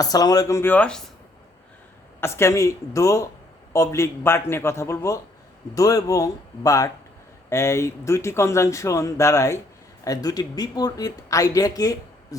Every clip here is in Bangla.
আসসালামু আলাইকুম ভিউয়ার্স। আজকে আমি দো অবলিক বাট নিয়ে কথা বলবো। দো এবং বাট এই দুইটি কনজাংশন দ্বারাই দুইটি বিপরীত আইডিয়াকে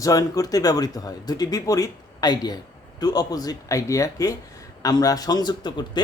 জয়েন করতে ব্যবহৃত হয়। দুটি বিপরীত আইডিয়া, টু অপোজিট আইডিয়াকে আমরা সংযুক্ত করতে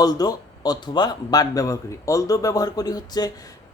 অলদো অথবা বাট ব্যবহার করি। অলদো ব্যবহার করি হচ্ছে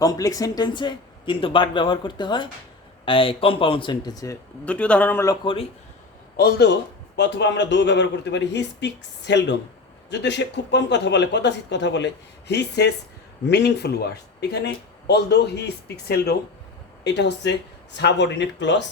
কমপ্লেক্স সেন্টেন্সে, কিন্তু বাট ব্যবহার করতে হয় কম্পাউন্ড সেন্টেন্সে। দুটি উদাহরণ আমরা লক্ষ্য করি। অলদো অথবা আমরা দো ব্যবহার করতে পারি হি স্পিক্স সেলডম, যদিও সে খুব কম কথা বলে, কদাচিৎ কথা বলে। হি সেস মিনিংফুল ওয়ার্ডস। এখানে অলদো হি স্পিক্স সেলডম এটা হচ্ছে সাবঅর্ডিনেট ক্লজ,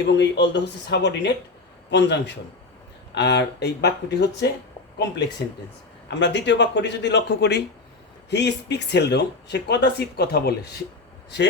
এবং এই অলদো হচ্ছে সাবঅর্ডিনেট কনজাংশন, আর এই বাক্যটি হচ্ছে কমপ্লেক্স সেন্টেন্স। আমরা দ্বিতীয় বাক্যটি যদি লক্ষ্য করি, হি স্পিক্স সেলডম, সে কদাচিৎ কথা বলে, সে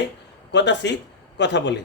কদাচিৎ কথা বলে।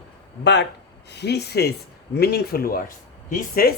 But he Sage meaningful words, he Sage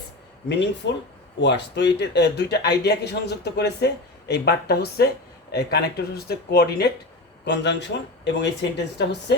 meaningful ওয়ার্ডস। তো এটা দুইটা আইডিয়াকে সংযুক্ত করেছে। এই বাটটা হচ্ছে কানেক্টর হচ্ছে কোঅর্ডিনেট কনজাংশন, এবং এই সেন্টেন্সটা হচ্ছে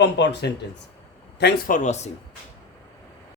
compound sentence. Thanks for watching.